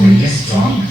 ಒಳ್ಳೆ ಸ್ಟ್ರಾಂಗ್.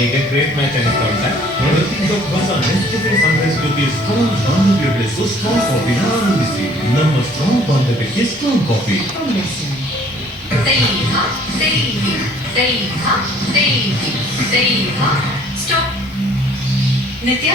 ಈಗ great match ಅನ್ನಿಸ್ತಾ ಉಂಟಾ? ಹೊಸ ನೆಸ್ಕೆಫೆ ಸನ್ರೈಸ್ ಜೊತೆ ಸ್ಟ್ರಾಂಗ್ ಬಾಂಧವ್ಯ ಬೆಳೆಸೋ ಸ್ಟ್ರಾಂಗ್ ಕಾಫಿನ ಆನಂದಿಸಿ. ನಮ್ಮ ಸ್ಟ್ರಾಂಗ್ ಬಾಂಧವ್ಯಕ್ಕೆ ಸ್ಟ್ರಾಂಗ್ ಕಾಫಿ. ಸ್ಟಾಪ್. ನಿತ್ಯ,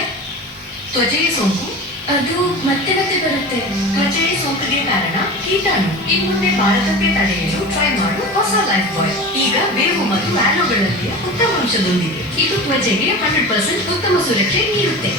ತ್ವಚೆಯ ಸೋಂಕು ಅದು ಮತ್ತೆ ಮತ್ತೆ ಬರುತ್ತೆ. ತ್ವಚೆಯ ಸೋಂಕಿಗೆ ಕಾರಣ ಕೀಟಾಣು. ಇನ್ಮುಂದೆ ಭಾರತಕ್ಕೆ ತಡೆಯಲು ಟ್ರೈ ಮಾಡು ಹೊಸ ಲೈಫ್ ಬಾಯ್. ಈಗ ಬೇವು ಮತ್ತು ಆಲೋಗಳಲ್ಲಿಯ ಉತ್ತಮ ಅಂಶದೊಂದಿಗೆ ಇದು ತ್ವಚೆಗೆ 100% ಉತ್ತಮ ಸುರಕ್ಷೆ ನೀಡುತ್ತೆ.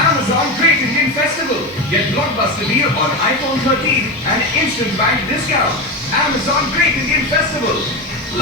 Amazon Great Indian Festival. Get blockbuster deal on iPhone 13 and instant bank discount. Amazon Great Indian Festival.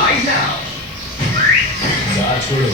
Live now. छोड़ो.